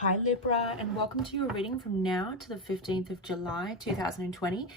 Hi Libra, and welcome to your reading from now to the 15th of July 2020.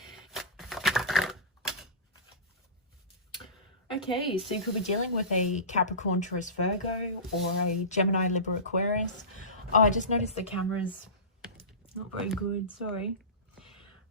Okay, so you could be dealing with a Capricorn, Taurus, Virgo, or a Gemini, Libra, Aquarius. Oh, I just noticed the camera's not very good, sorry.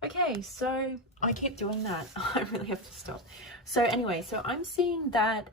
Okay, so I keep doing that. I really have to stop. So anyway, so I'm seeing that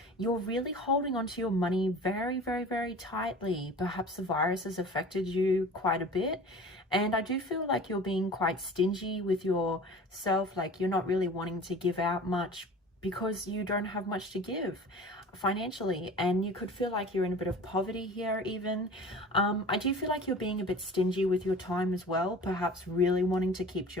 you're really holding onto your money very, very, very tightly. Perhaps the virus has affected you quite a bit. And I do feel like you're being quite stingy with yourself, like you're not really wanting to give out much because you don't have much to give financially, and you could feel like you're in a bit of poverty here even. I do feel like you're being a bit stingy with your time as well, perhaps really wanting to keep to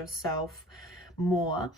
yourself more.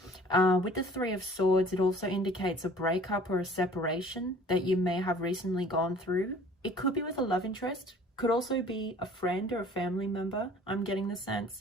With the Three of Swords, it also indicates a breakup or a separation that you may have recently gone through. It could be with a love interest, could also be a friend or a family member, I'm getting the sense.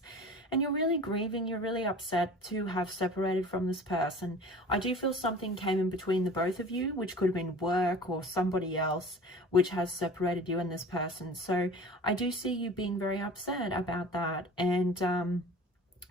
And you're really grieving, you're really upset to have separated from this person. I do feel something came in between the both of you, which could have been work or somebody else, which has separated you and this person. So I do see you being very upset about that. And,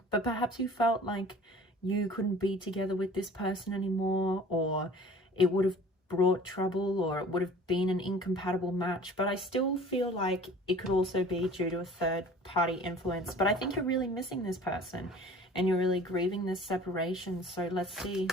but perhaps you felt like you couldn't be together with this person anymore, or it would have brought trouble, or it would have been an incompatible match. But I still feel like it could also be due to a third party influence. But I think you're really missing this person and you're really grieving this separation. So let's see.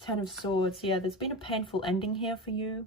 Ten of Swords. Yeah, there's been a painful ending here for you.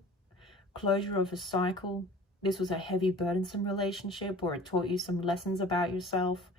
Closure of a cycle. This was a heavy, burdensome relationship, or it taught you some lessons about yourself.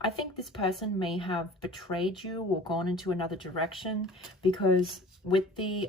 I think this person may have betrayed you or gone into another direction, because with the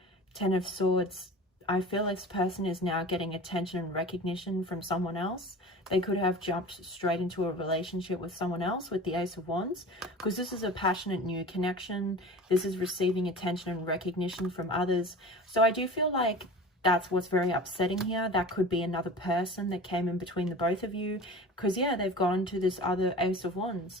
Ten of Swords, I feel this person is now getting attention and recognition from someone else. They could have jumped straight into a relationship with someone else with the Ace of Wands, because this is a passionate new connection. This is receiving attention and recognition from others. So I do feel like that's what's very upsetting here. That could be another person that came in between the both of you, because yeah, they've gone to this other Ace of Wands.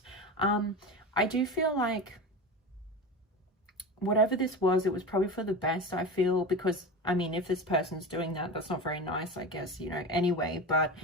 I do feel like whatever this was, it was probably for the best, I feel, because I mean, if this person's doing that, that's not very nice, I guess, you know, anyway. But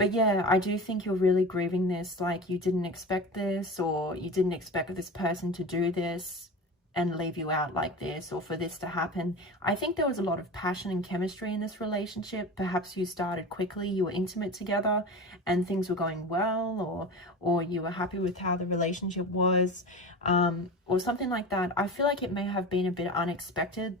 yeah, I do think you're really grieving this, like you didn't expect this, or you didn't expect this person to do this and leave you out like this, or for this to happen. I think there was a lot of passion and chemistry in this relationship. Perhaps you started quickly, you were intimate together and things were going well, or you were happy with how the relationship was, or something like that. I feel like it may have been a bit unexpected,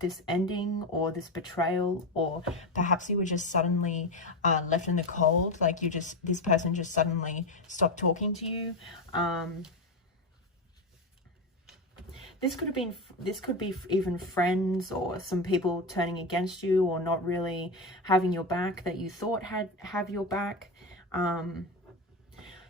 this ending or this betrayal, or perhaps you were just suddenly left in the cold, like this person just suddenly stopped talking to you. This could be even friends, or some people turning against you, or not really having your back that you thought have your back.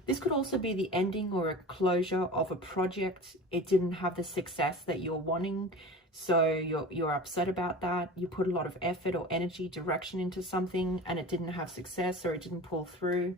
This could also be the ending or a closure of a project. It didn't have the success that you're wanting, so you're upset about that. You put a lot of effort or energy, direction into something, and it didn't have success, or it didn't pull through.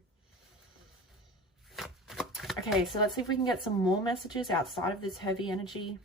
Okay, so let's see if we can get some more messages outside of this heavy energy.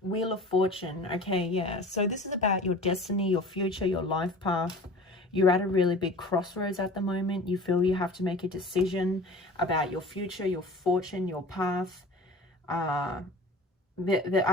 Wheel of Fortune. Okay, yeah. So this is about your destiny, your future, your life path. You're at a really big crossroads at the moment. You feel you have to make a decision about your future, your fortune, your path. I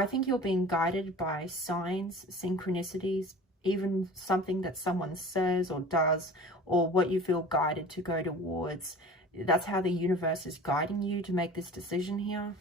think you're being guided by signs, synchronicities, even something that someone says or does, or what you feel guided to go towards. That's how the universe is guiding you to make this decision here.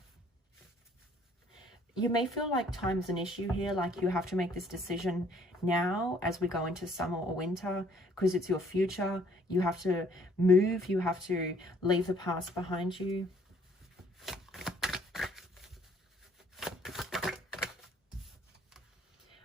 You may feel like time's an issue here, like you have to make this decision now as we go into summer or winter, because it's your future. You have to move, you have to leave the past behind you.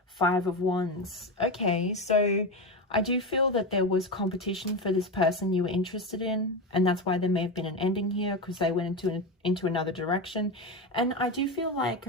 Five of Wands. Okay, so I do feel that there was competition for this person you were interested in, and that's why there may have been an ending here, because they went into another direction. And I do feel like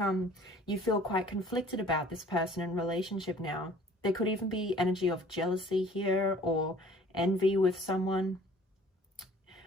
you feel quite conflicted about this person and relationship now. There could even be energy of jealousy here, or envy with someone.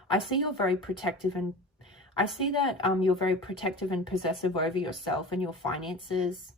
I see you're very protective, and I see that you're very protective and possessive over yourself and your finances.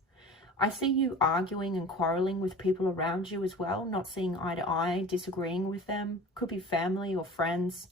I see you arguing and quarreling with people around you as well, not seeing eye to eye, disagreeing with them. Could be family or friends,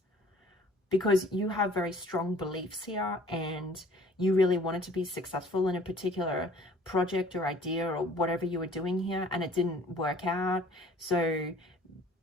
because you have very strong beliefs here and you really wanted to be successful in a particular project or idea or whatever you were doing here, and it didn't work out. So,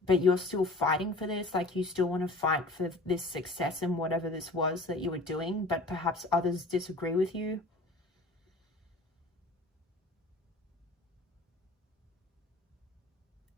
but you're still fighting for this, like you still want to fight for this success in whatever this was that you were doing, but perhaps others disagree with you.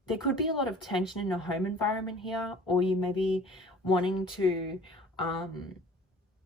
There could be a lot of tension in a home environment here, or you may be wanting to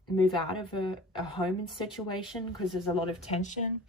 move out of a home situation because there's a lot of tension.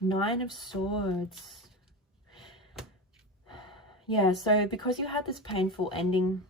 Nine of Swords. Yeah, so because you had this painful ending,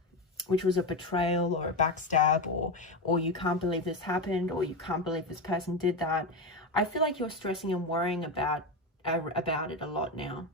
which was a betrayal or a backstab, or you can't believe this happened, or you can't believe this person did that, I feel like you're stressing and worrying about it a lot now.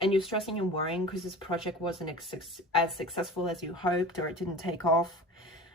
And you're stressing and worrying because this project wasn't as successful as you hoped, or it didn't take off.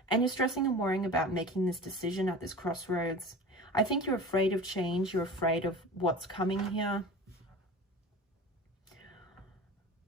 And you're stressing and worrying about making this decision at this crossroads. I think you're afraid of change. You're afraid of what's coming here,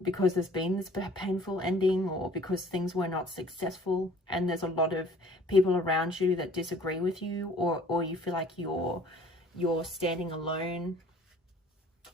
because there's been this painful ending, or because things were not successful and there's a lot of people around you that disagree with you, or you feel like you're standing alone.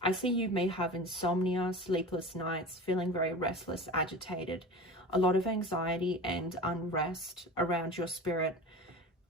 I see you may have insomnia, sleepless nights, feeling very restless, agitated, a lot of anxiety and unrest around your spirit.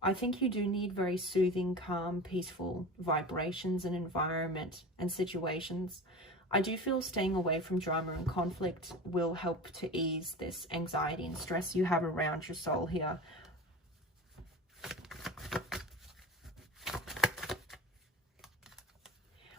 I think you do need very soothing, calm, peaceful vibrations and environment and situations. I do feel staying away from drama and conflict will help to ease this anxiety and stress you have around your soul here.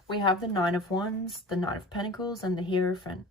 We have the Nine of Wands, the Knight of Pentacles, and the Hierophant.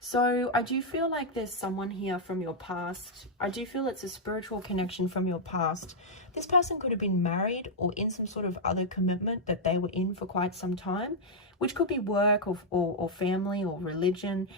So I do feel like there's someone here from your past. I do feel it's a spiritual connection from your past. This person could have been married or in some sort of other commitment that they were in for quite some time, which could be work or family or religion.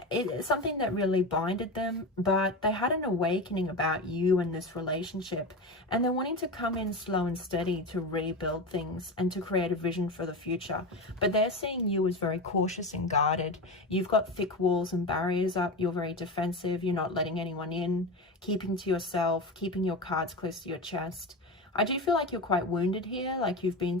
It's something that really binded them, but they had an awakening about you and this relationship, and they're wanting to come in slow and steady to rebuild things and to create a vision for the future. But they're seeing you as very cautious and guarded. You've got thick walls and barriers up. You're very defensive. You're not letting anyone in, keeping to yourself, keeping your cards close to your chest. I do feel like you're quite wounded here, like you've been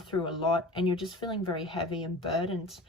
through a lot and you're just feeling very heavy and burdened.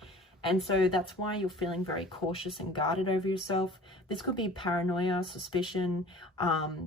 And so that's why you're feeling very cautious and guarded over yourself. This could be paranoia, suspicion,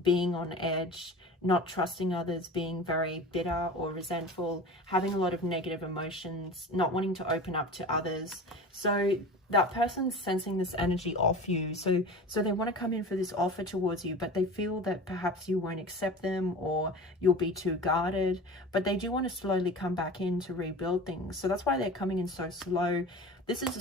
being on edge, not trusting others, being very bitter or resentful, having a lot of negative emotions, not wanting to open up to others. So that person's sensing this energy off you. So they want to come in for this offer towards you, but they feel that perhaps you won't accept them or you'll be too guarded. But they do want to slowly come back in to rebuild things. So that's why they're coming in so slow. This is a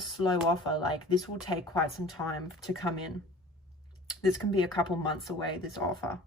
slow offer. Like, this will take quite some time to come in. This can be a couple months away, this offer.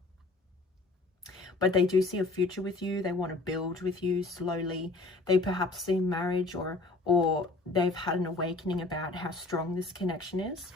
But they do see a future with you. They want to build with you slowly. They perhaps see marriage or they've had an awakening about how strong this connection is.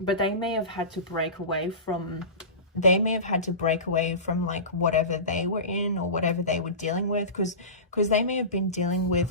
But they may have had to break away from like whatever they were in or whatever they were dealing with, because they may have been dealing with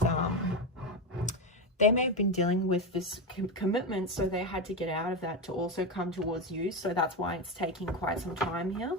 this commitment, so they had to get out of that to also come towards you. So that's why it's taking quite some time here.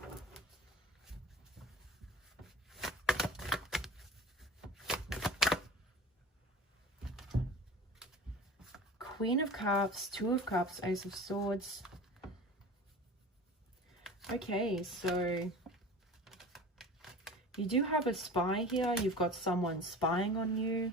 Queen of Cups, Two of Cups, Ace of Swords. Okay, so you do have a spy here. You've got someone spying on you,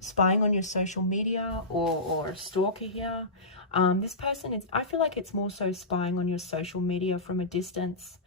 spying on your social media, or a stalker here. This person, I feel like it's more so spying on your social media from a distance.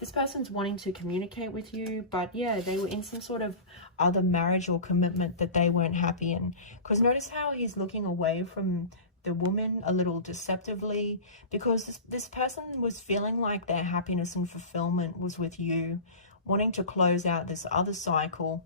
This person's wanting to communicate with you, but yeah, they were in some sort of other marriage or commitment that they weren't happy in. Because notice how he's looking away from the woman a little deceptively, because this person was feeling like their happiness and fulfillment was with you, wanting to close out this other cycle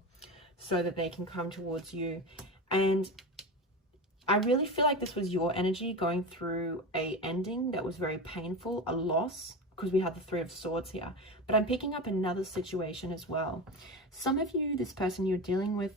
so that they can come towards you. And I really feel like this was your energy going through a ending that was very painful, a loss, because we had the Three of Swords here. But I'm picking up another situation as well. Some of you, this person you're dealing with,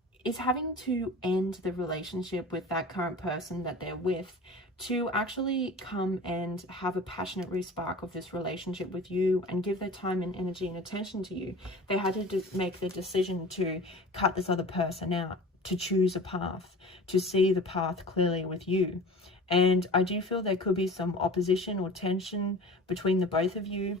is having to end the relationship with that current person that they're with to actually come and have a passionate respark of this relationship with you and give their time and energy and attention to you. They had to make the decision to cut this other person out, to choose a path, to see the path clearly with you. And I do feel there could be some opposition or tension between the both of you,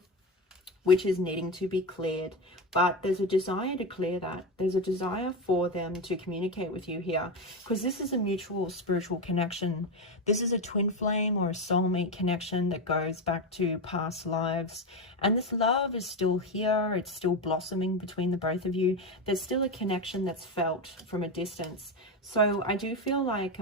which is needing to be cleared. But there's a desire to clear that. There's a desire for them to communicate with you here, because this is a mutual spiritual connection. This is a twin flame or a soulmate connection that goes back to past lives. And this love is still here. It's still blossoming between the both of you. There's still a connection that's felt from a distance. So I do feel like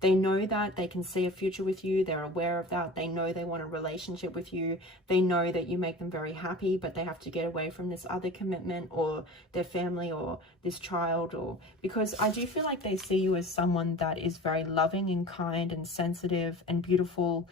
they know that they can see a future with you. They're aware of that. They know they want a relationship with you. They know that you make them very happy, but they have to get away from this other commitment or their family or this child, or because I do feel like they see you as someone that is very loving and kind and sensitive and beautiful.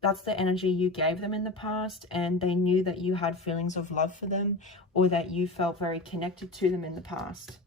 That's the energy you gave them in the past, and they knew that you had feelings of love for them or that you felt very connected to them in the past.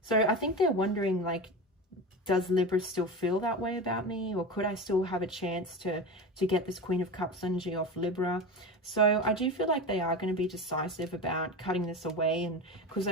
So I think they're wondering, like, does Libra still feel that way about me? Or could I still have a chance to get this Queen of Cups energy off Libra? So I do feel like they are going to be decisive about cutting this away, and because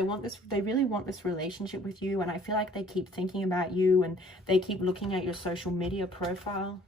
they really want this relationship with you. And I feel like they keep thinking about you and they keep looking at your social media profile.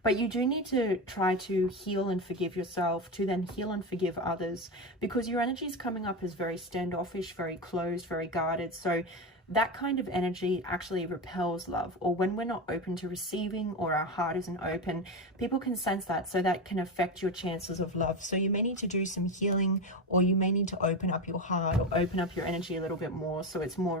But you do need to try to heal and forgive yourself, to then heal and forgive others, because your energy is coming up as very standoffish, very closed, very guarded. So that kind of energy actually repels love, or when we're not open to receiving or our heart isn't open, people can sense that, so that can affect your chances of love. So you may need to do some healing, or you may need to open up your heart or open up your energy a little bit more so it's more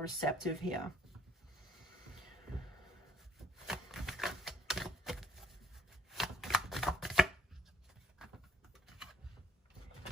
receptive here.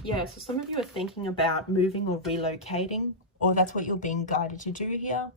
Yeah, so some of you are thinking about moving or relocating, or that's what you're being guided to do here,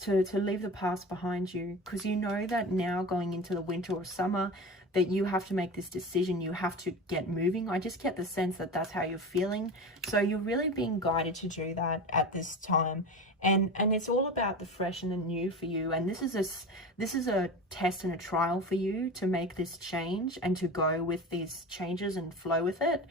to leave the past behind you, because you know that now going into the winter or summer that you have to make this decision. You have to get moving. I just get the sense that that's how you're feeling. So you're really being guided to do that at this time. And it's all about the fresh and the new for you. And this is a test and a trial for you to make this change and to go with these changes and flow with it,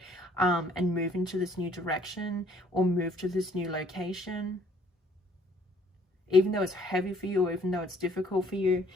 and move into this new direction or move to this new location. Even though it's heavy for you, or even though it's difficult for you.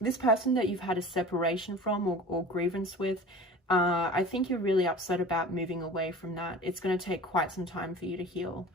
This person that you've had a separation from or grievance with, I think you're really upset about moving away from that. It's going to take quite some time for you to heal.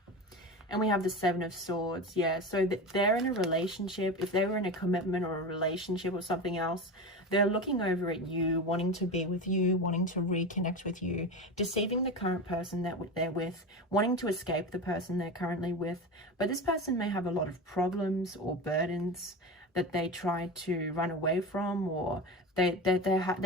And we have the Seven of Swords. Yeah, so they're in a relationship. If they were in a commitment or a relationship or something else, they're looking over at you, wanting to be with you, wanting to reconnect with you, deceiving the current person that they're with, wanting to escape the person they're currently with. But this person may have a lot of problems or burdens that they try to run away from, or they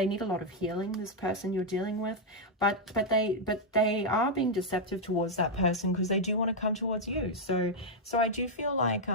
need a lot of healing, this person you're dealing with, but they are being deceptive towards that person because they do want to come towards you. So I do feel like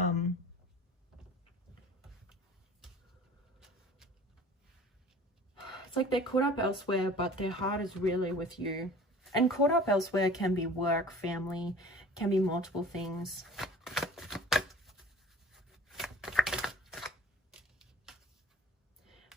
it's like they're caught up elsewhere, but their heart is really with you. And caught up elsewhere can be work, family, can be multiple things.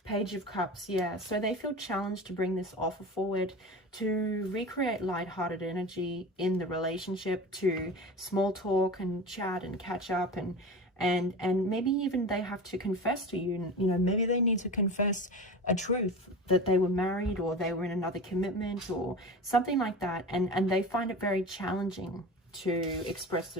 Page of Cups, yeah. So they feel challenged to bring this offer forward, to recreate lighthearted energy in the relationship, to small talk and chat and catch up, and maybe even they have to confess to you. You know, maybe they need to confess a truth that they were married or they were in another commitment or something like that, and they find it very challenging to express the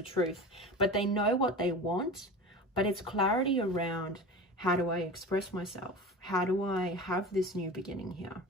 truth. But they know what they want, but it's clarity around, how do I express myself? How do I have this new beginning here?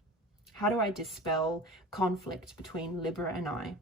How do I dispel conflict between Libra and I?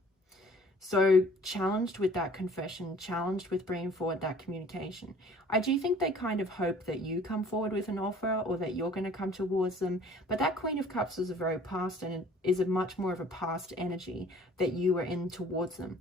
So challenged with that confession, challenged with bringing forward that communication. I do think they kind of hope that you come forward with an offer or that you're going to come towards them. But that Queen of Cups is a very past, and it is a much more of a past energy that you are in towards them.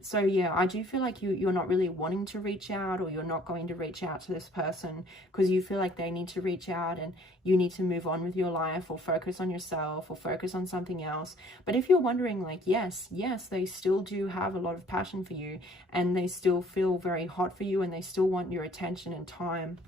So yeah, I do feel like you're not really wanting to reach out, or you're not going to reach out to this person because you feel like they need to reach out and you need to move on with your life or focus on yourself or focus on something else. But if you're wondering, like, yes, they still do have a lot of passion for you, and they still feel very hot for you, and they still want your attention and time,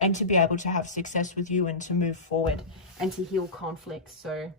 and to be able to have success with you and to move forward and to heal conflicts. So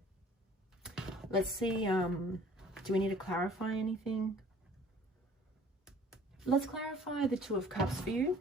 let's see, do we need to clarify anything? Let's clarify the Two of Cups for you.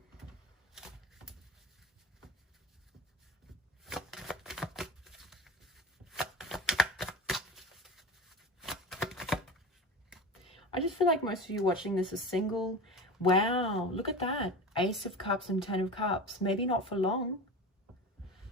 I just feel like most of you watching this are single. Wow, look at that. Ace of Cups and Ten of Cups. Maybe not for long.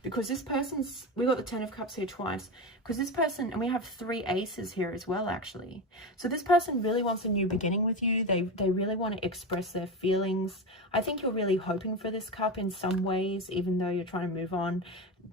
Because this person's, we got the Ten of Cups here twice. Because this person, and we have 3 aces here as well, actually. So this person really wants a new beginning with you. They really want to express their feelings. I think you're really hoping for this cup in some ways, even though you're trying to move on.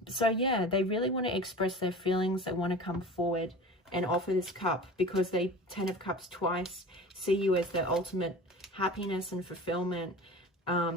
So yeah, they really want to express their feelings. They want to come forward and offer this cup because they, Ten of Cups twice, see you as their ultimate happiness and fulfillment.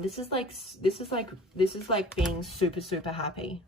This is like being super happy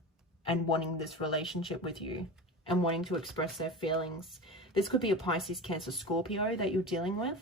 and wanting this relationship with you and wanting to express their feelings. This could be a Pisces, Cancer, Scorpio that you're dealing with.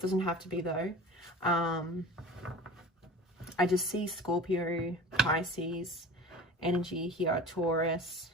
Doesn't have to be though. I just see Scorpio, Pisces energy here, Taurus.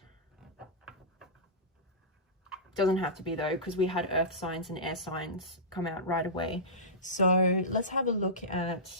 Doesn't have to be though, because we had earth signs and air signs come out right away. So let's have a look at,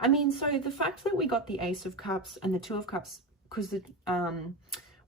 I mean, so the fact that we got the Ace of Cups and the Two of Cups, because the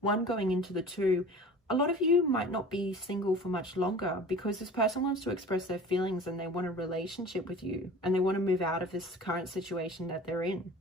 one going into the 2, a lot of you might not be single for much longer because this person wants to express their feelings and they want a relationship with you and they want to move out of this current situation that they're in.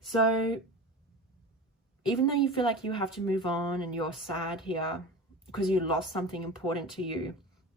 So even though you feel like you have to move on and you're sad here because you lost something important to you,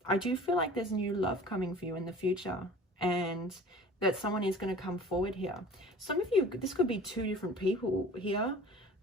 I do feel like there's new love coming for you in the future, and that someone is going to come forward here. Some of you, this could be 2 different people here.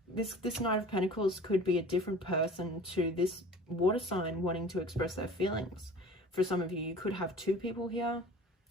This Knight of Pentacles could be a different person to this water sign wanting to express their feelings. For some of you, you could have 2 people here,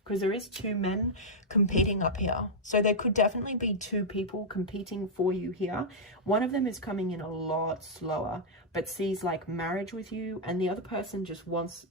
because there is 2 men competing up here. So there could definitely be 2 people competing for you here. One of them is coming in a lot slower, but sees like marriage with you, and the other person just wants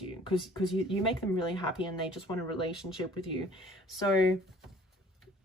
you because you make them really happy and they just want a relationship with you. So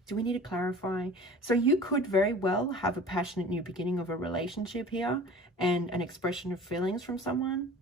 do we need to clarify? So you could very well have a passionate new beginning of a relationship here and an expression of feelings from someone.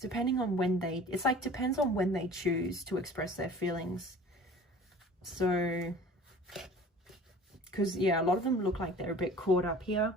Depending on when they, it's like depends on when they choose to express their feelings. So, because yeah, a lot of them look like they're a bit caught up here,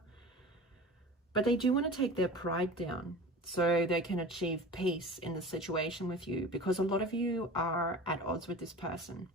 but they do want to take their pride down so they can achieve peace in the situation with you, because a lot of you are at odds with this person.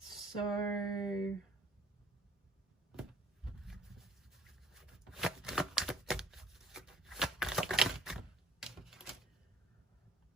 So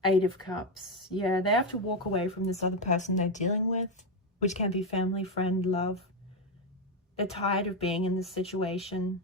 Eight of Cups. Yeah, they have to walk away from this other person they're dealing with, which can be family, friend, love. They're tired of being in this situation,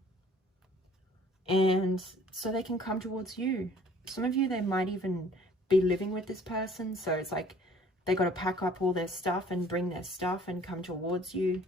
and so they can come towards you. Some of you, they might even be living with this person, so it's like they got to pack up all their stuff and bring their stuff and come towards you.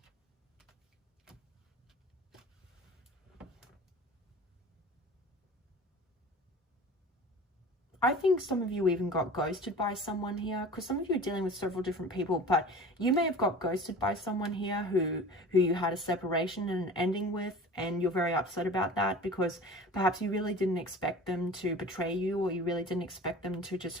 I think some of you even got ghosted by someone here, because some of you are dealing with several different people, but you may have got ghosted by someone here who you had a separation and an ending with, and you're very upset about that because perhaps you really didn't expect them to betray you, or you really didn't expect them to just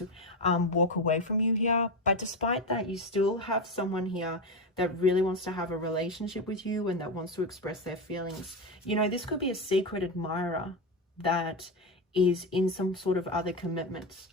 walk away from you here. But despite that, you still have someone here that really wants to have a relationship with you and that wants to express their feelings. You know, this could be a secret admirer that is in some sort of other commitment.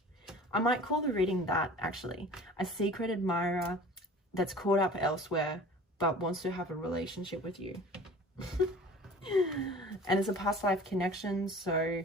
I might call the reading that, actually. A secret admirer that's caught up elsewhere but wants to have a relationship with you. And it's a past life connection. So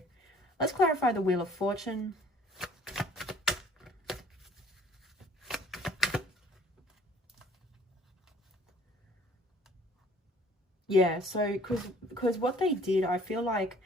let's clarify the Wheel of Fortune. Yeah, so because what they did, I feel like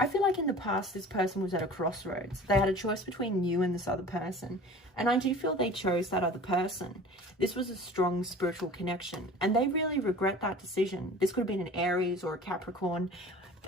in the past this person was at a crossroads. They had a choice between you and this other person, and I do feel they chose that other person. This was a strong spiritual connection, and they really regret that decision. This could have been an Aries or a Capricorn,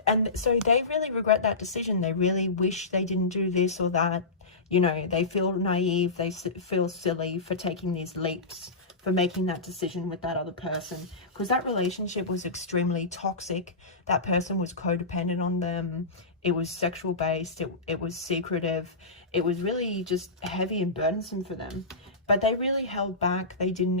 and so they really regret that decision. They really wish they didn't do this or that. You know, they feel naive, they feel silly for taking these leaps, for making that decision with that other person, because that relationship was extremely toxic. That person was codependent on them. It was sexual based. It was secretive. It was really just heavy and burdensome for them. But they really held back. They didn't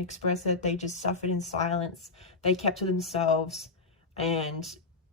express it. They just suffered in silence. They kept to themselves, and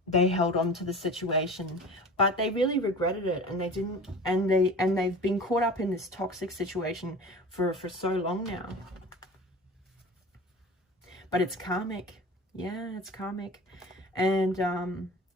they held on to the situation. But they really regretted it, and they didn't. And they've been caught up in this toxic situation for so long now. But it's karmic. Yeah, it's karmic. And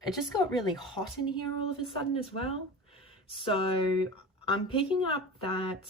it just got really hot in here all of a sudden as well. So I'm picking up that,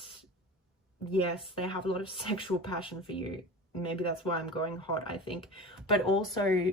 yes, they have a lot of sexual passion for you. Maybe that's why I'm going hot, I think. But also,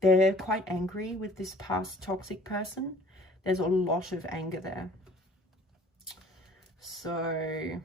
they're quite angry with this past toxic person. There's a lot of anger there. So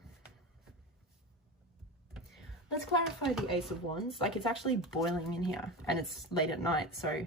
let's clarify the Ace of Wands. Like, it's actually boiling in here, and it's late at night. So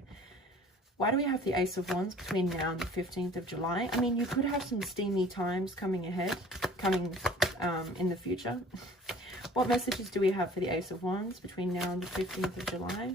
why do we have the Ace of Wands between now and the 15th of July? I mean, you could have some steamy times coming in the future. What messages do we have for the Ace of Wands between now and the 15th of July?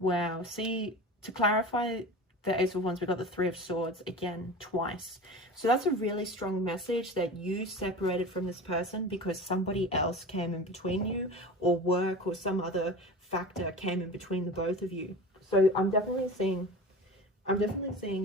Wow. See, to clarify the Ace of Wands, we've got the Three of Swords again twice. So that's a really strong message that you separated from this person because somebody else came in between you, or work or some other factor came in between the both of you. So I'm definitely seeing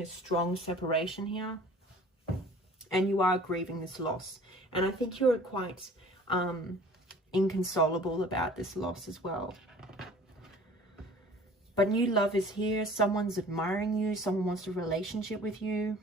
a strong separation here, and you are grieving this loss. And I think you're quite inconsolable about this loss as well. But new love is here. Someone's admiring you. Someone wants a relationship with you.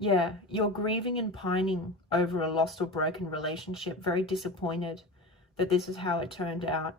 Yeah, you're grieving and pining over a lost or broken relationship. Very disappointed that this is how it turned out.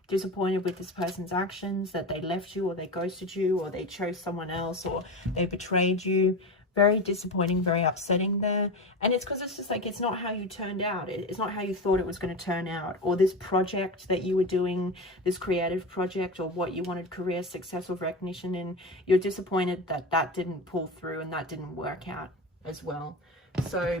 Disappointed with this person's actions, that they left you, or they ghosted you, or they chose someone else, or they betrayed you. Very disappointing, very upsetting there. And it's because it's just like, it's not how you turned out. It's not how you thought it was going to turn out. Or this project that you were doing, this creative project, or what you wanted career success or recognition in, you're disappointed that that didn't pull through and that didn't work out as well. So,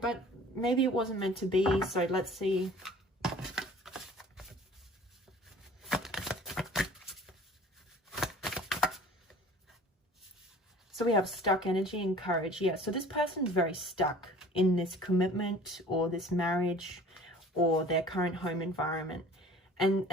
but maybe it wasn't meant to be. So let's see. So we have stuck energy and courage. Yeah, so this person's very stuck in this commitment or this marriage or their current home environment. And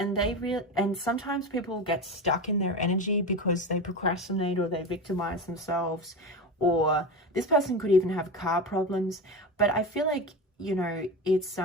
sometimes people get stuck in their energy because they procrastinate or they victimize themselves, or this person could even have car problems. But I feel like, you know, it's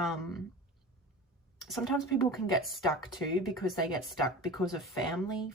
sometimes people can get stuck too because they get stuck because of family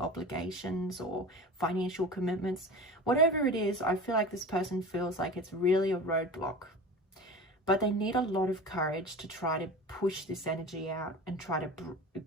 obligations or financial commitments. Whatever it is, I feel like this person feels like it's really a roadblock. But they need a lot of courage to try to push this energy out and try to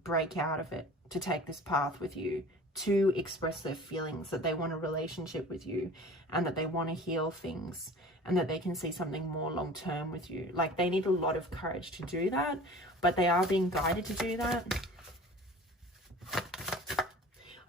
break out of it, to take this path with you, to express their feelings that they want a relationship with you and that they want to heal things and that they can see something more long-term with you. Like, they need a lot of courage to do that, but they are being guided to do that.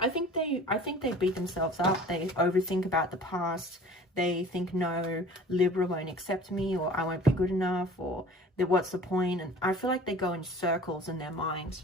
I think they beat themselves up. They overthink about the past. They think, no, Libra won't accept me, or I won't be good enough, or what's the point? And I feel like they go in circles in their mind.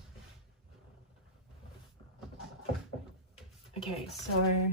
Okay, so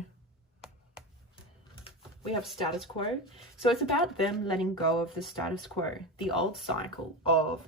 we have status quo. So it's about them letting go of the status quo, the old cycle of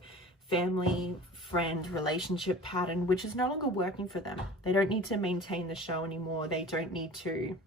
family, friend, relationship pattern, which is no longer working for them. They don't need to maintain the show anymore. They don't need to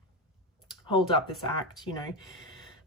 hold up this act, you know.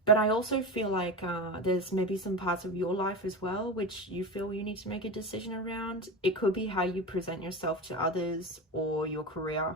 But I also feel like there's maybe some parts of your life as well which you feel you need to make a decision around. It could be how you present yourself to others or your career.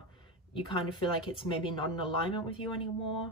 You kind of feel like it's maybe not in alignment with you anymore.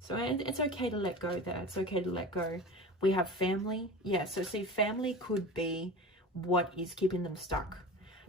So it's okay to let go there. It's okay to let go. We have family. Yeah, so see, family could be what is keeping them stuck.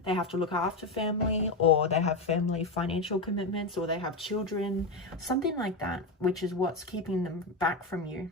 They have to look after family, or they have family financial commitments, or they have children, something like that, which is what's keeping them back from you.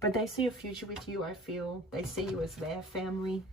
But they see a future with you, I feel. They see you as their family.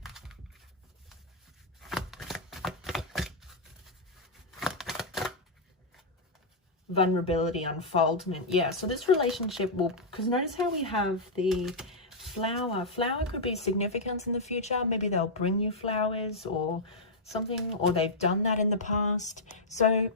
Vulnerability, unfoldment. Yeah, so this relationship will, because notice how we have the flower. Flower could be significance in the future. Maybe they'll bring you flowers or something, or they've done that in the past. So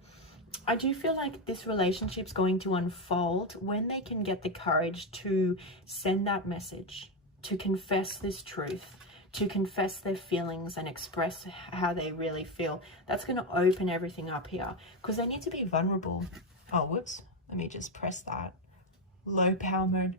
I do feel like this relationship's going to unfold when they can get the courage to send that message, to confess this truth, to confess their feelings and express how they really feel. That's going to open everything up here, because they need to be vulnerable. Oh, whoops. Let me just press that. Low power mode.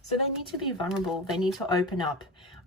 So they need to be vulnerable. They need to open up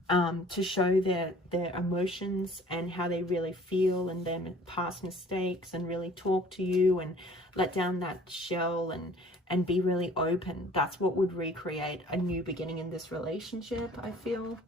to show their emotions and how they really feel and their past mistakes, and really talk to you and let down that shell and be really open. That's what would recreate a new beginning in this relationship, I feel.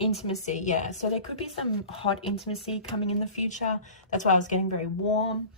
Intimacy, yeah. So there could be some hot intimacy coming in the future. That's why I was getting very warm.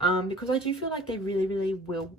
Because I do feel like they really, really will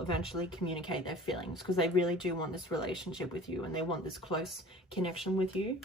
eventually communicate their feelings, because they really do want this relationship with you and they want this close connection with you.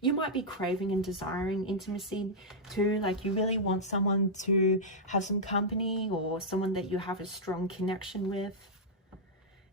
You might be craving and desiring intimacy too. Like you really want someone to have some company, or someone that you have a strong connection with.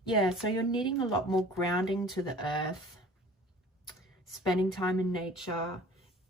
Yeah, so you're needing a lot more grounding to the earth, spending time in nature,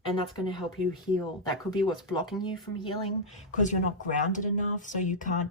and that's going to help you heal. That could be what's blocking you from healing, because you're not grounded enough, so you can't.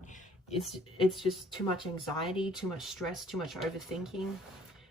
It's just too much anxiety, too much stress, too much overthinking.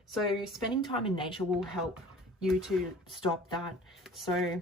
So spending time in nature will help you to stop that. So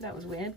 that was weird.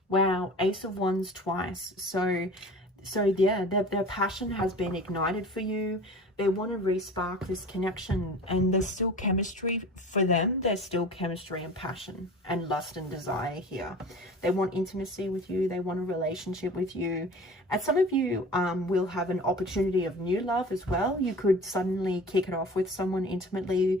Wow, Ace of Wands twice. So yeah, their passion has been ignited for you. They want to re-spark this connection, and there's still chemistry for them. There's still chemistry and passion and lust and desire here. They want intimacy with you. They want a relationship with you. And some of you will have an opportunity of new love as well. You could suddenly kick it off with someone intimately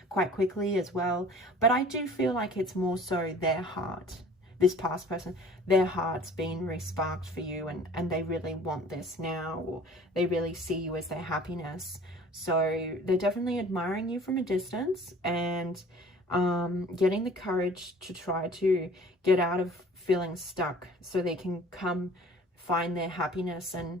quite quickly as well. But I do feel like it's more so their heart. This past person, their heart's been re-sparked for you, and they really want this now, or they really see you as their happiness. So they're definitely admiring you from a distance, and getting the courage to try to get out of feeling stuck, so they can come find their happiness and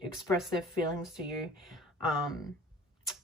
express their feelings to you.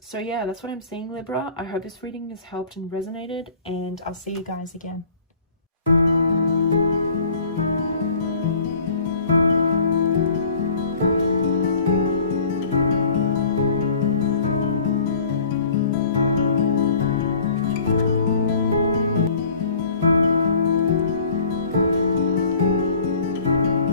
So yeah, that's what I'm seeing, Libra. I hope this reading has helped and resonated, and I'll see you guys again.